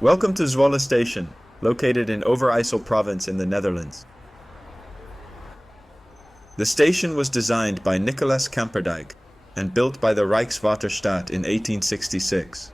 Welcome to Zwolle Station, located in Overijssel province in the Netherlands. The station was designed by Nicolas Kamperdijk and built by the Rijkswaterstaat in 1866.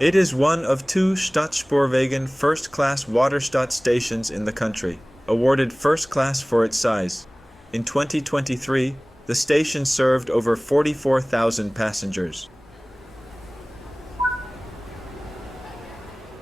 It is one of two Stadsspoorwegen first-class Waterstaat stations in the country, awarded first class for its size. In 2023, the station served over 44,000 passengers.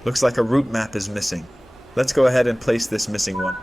Looks like a route map is missing. Let's go ahead and place this missing one.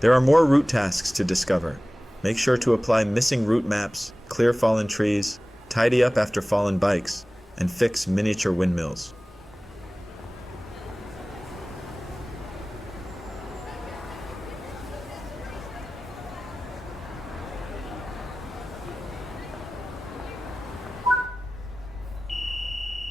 There are more route tasks to discover. Make sure to apply missing route maps, clear fallen trees, tidy up after fallen bikes, and fix miniature windmills.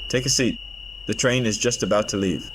Take a seat. The train is just about to leave.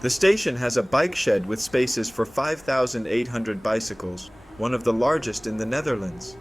The station has a bike shed with spaces for 5,800 bicycles, one of the largest in the Netherlands.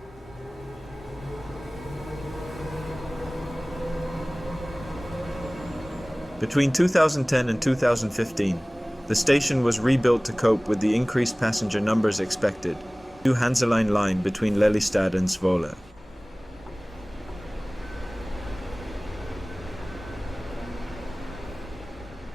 Between 2010 and 2015, the station was rebuilt to cope with the increased passenger numbers expected. New Hanselijn line between Lelystad and Zwolle.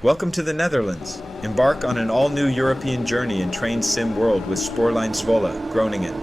Welcome to the Netherlands. Embark on an all-new European journey in train sim world with Spoorlijn Zwolle, Groningen.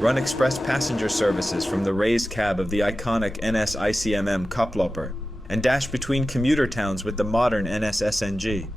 Run express passenger services from the raised cab of the iconic NS ICMM Koploper, and dash between commuter towns with the modern NS SNG.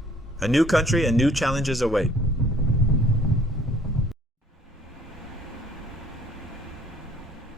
A new country and new challenges await.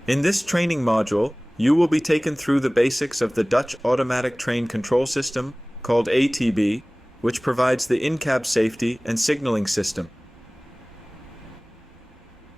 In this training module, you will be taken through the basics of the Dutch automatic train control system, called ATB, which provides the in-cab safety and signaling system.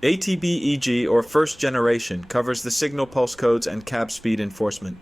ATB EG, or first generation, covers the signal pulse codes and cab speed enforcement.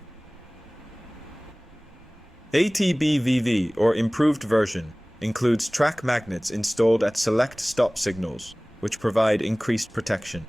ATB VV, or improved version, includes track magnets installed at select stop signals, which provide increased protection.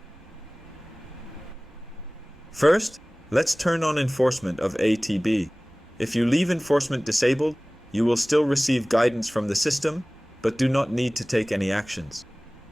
First, let's turn on enforcement of ATB. If you leave enforcement disabled, you will still receive guidance from the system, but do not need to take any actions.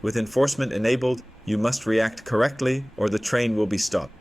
With enforcement enabled, you must react correctly or the train will be stopped.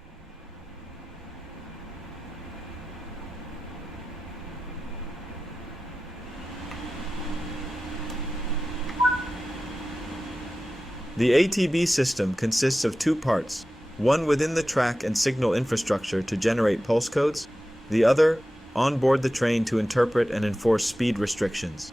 The ATB system consists of two parts, one within the track and signal infrastructure to generate pulse codes, the other on board the train to interpret and enforce speed restrictions.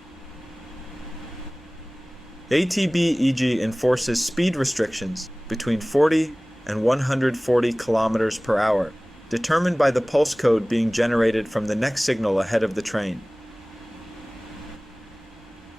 ATB EG enforces speed restrictions between 40 and 140 kilometers per hour, determined by the pulse code being generated from the next signal ahead of the train.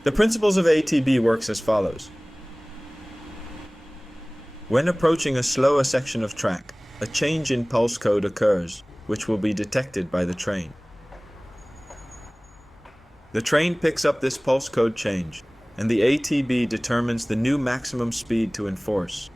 The principles of ATB works as follows. When approaching a slower section of track, a change in pulse code occurs, which will be detected by the train. The train picks up this pulse code change, and the ATB determines the new maximum speed to enforce.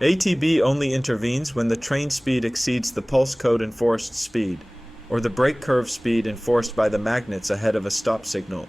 ATB only intervenes when the train speed exceeds the pulse code enforced speed, or the brake curve speed enforced by the magnets ahead of a stop signal.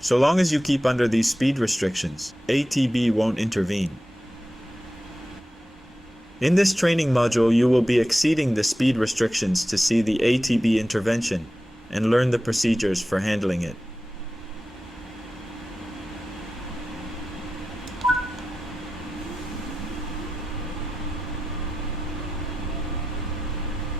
So long as you keep under these speed restrictions, ATB won't intervene. In this training module, you will be exceeding the speed restrictions to see the ATB intervention and learn the procedures for handling it.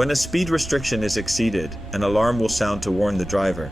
When a speed restriction is exceeded, an alarm will sound to warn the driver.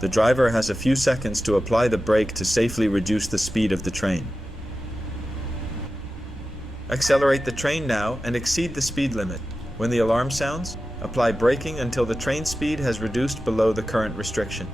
The driver has a few seconds to apply the brake to safely reduce the speed of the train. Accelerate the train now and exceed the speed limit. When the alarm sounds, apply braking until the train speed has reduced below the current restriction.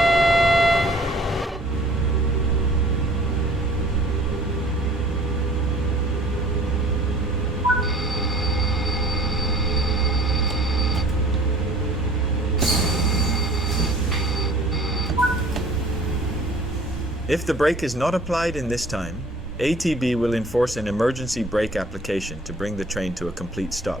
If the brake is not applied in this time, ATB will enforce an emergency brake application to bring the train to a complete stop.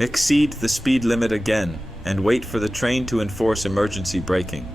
Exceed the speed limit again and wait for the train to enforce emergency braking.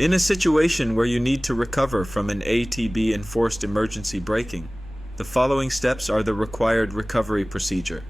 In a situation where you need to recover from an ATB enforced emergency braking, the following steps are the required recovery procedure.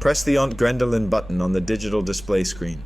Press the Grendelin button on the digital display screen.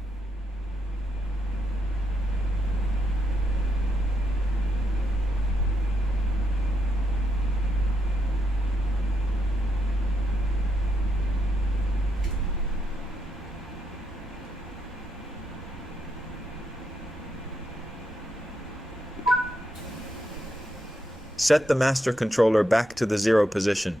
Set the master controller back to the 0 position.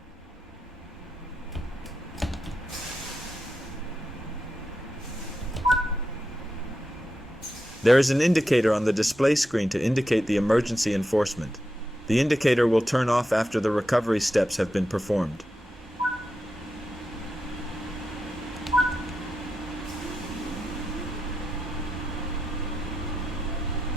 There is an indicator on the display screen to indicate the emergency enforcement. The indicator will turn off after the recovery steps have been performed.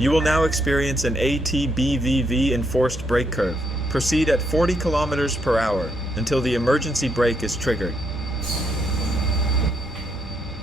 You will now experience an ATBVV enforced brake curve. Proceed at 40 km per hour until the emergency brake is triggered.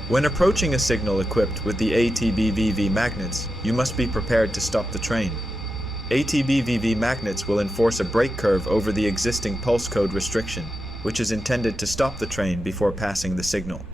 When approaching a signal equipped with the ATBVV magnets, you must be prepared to stop the train. ATBVV magnets will enforce a brake curve over the existing pulse code restriction, which is intended to stop the train before passing the signal.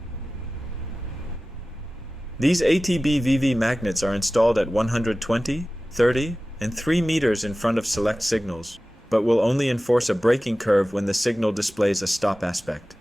These ATBVV magnets are installed at 120, 30, and 3 meters in front of select signals, but will only enforce a braking curve when the signal displays a stop aspect.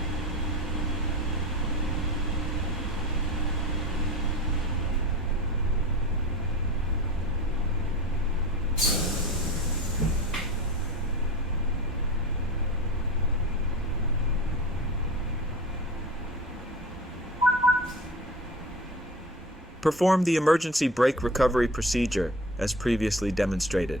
Perform the emergency brake recovery procedure as previously demonstrated.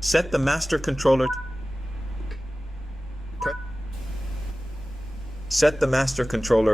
Set the master controller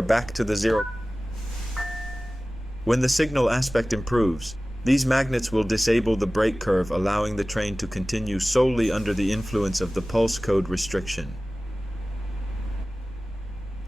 back to the 0. When the signal aspect improves, these magnets will disable the brake curve, allowing the train to continue solely under the influence of the pulse code restriction.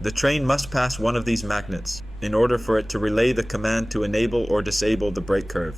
The train must pass one of these magnets in order for it to relay the command to enable or disable the brake curve.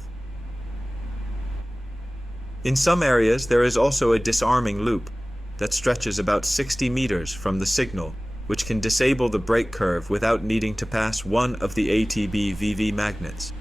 In some areas, there is also a disarming loop that stretches about 60 meters from the signal, which can disable the brake curve without needing to pass one of the ATB VV magnets.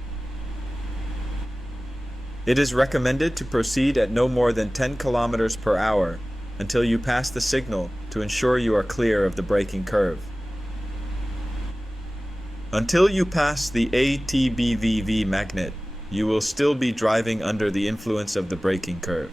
It is recommended to proceed at no more than 10 kilometers per hour until you pass the signal to ensure you are clear of the braking curve. Until you pass the ATB VV magnet, you will still be driving under the influence of the braking curve.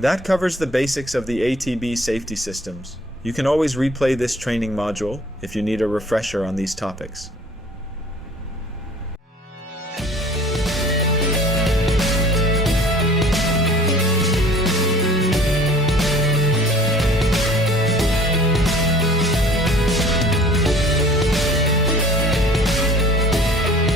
That covers the basics of the ATB safety systems. You can always replay this training module if you need a refresher on these topics.